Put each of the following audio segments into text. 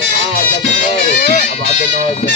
اصحى ابو عبد الناصر.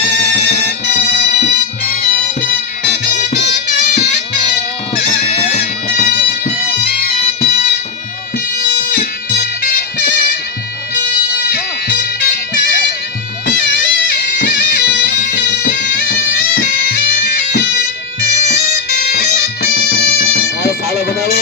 على بناوي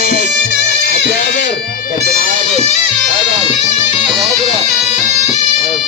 الجابر كابتن عابد ادم ابو عبره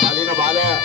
علينا ابو علاء.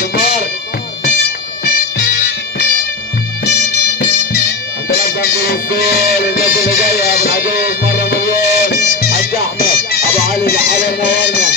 زمار عندنا الجنب الوصول الناس اللي جايه ابو العجوز مره مليون حاج احمد ابو علي لحاله منورنا.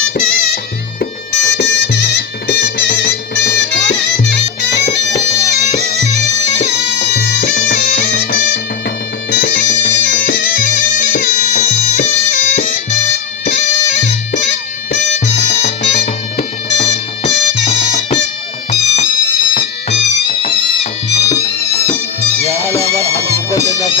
كل الناس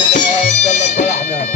اللي فرحنا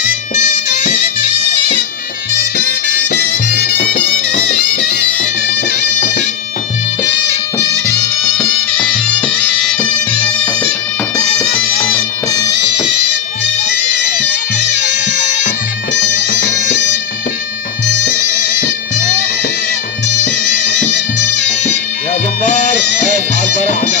يا زمار اصحى فرحنا.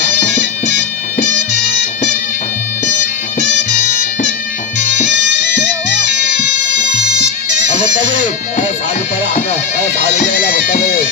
ابو الطبيب اصحى فرحنا اصحى لجيل ابو الطبيب.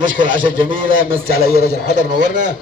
نشكر العشاء الجميله مسي على اي رجل حضر نورنا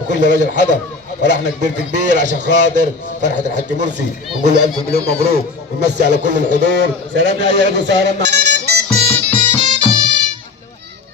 وكل رجل حضر. فرحنا كبير في كبير عشان خاطر فرحه الحاج مرسي ونقول له الف مليون مبروك ونمسي على كل الحضور. سلامنا يا رجل سهرنا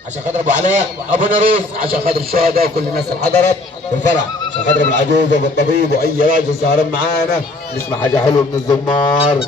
عشان خاطر ابو علاء ابو نروس عشان خاطر الشهداء وكل الناس اللي حضرت في الفرح عشان خاطر ابو العجوز وابو الطبيب واي راجل سهران معانا نسمع حاجه حلوه من الزمار.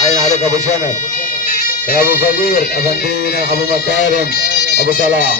عين عليك ابو شنب يا ابو فقير افندينا ابو مكارم ابو صلاح.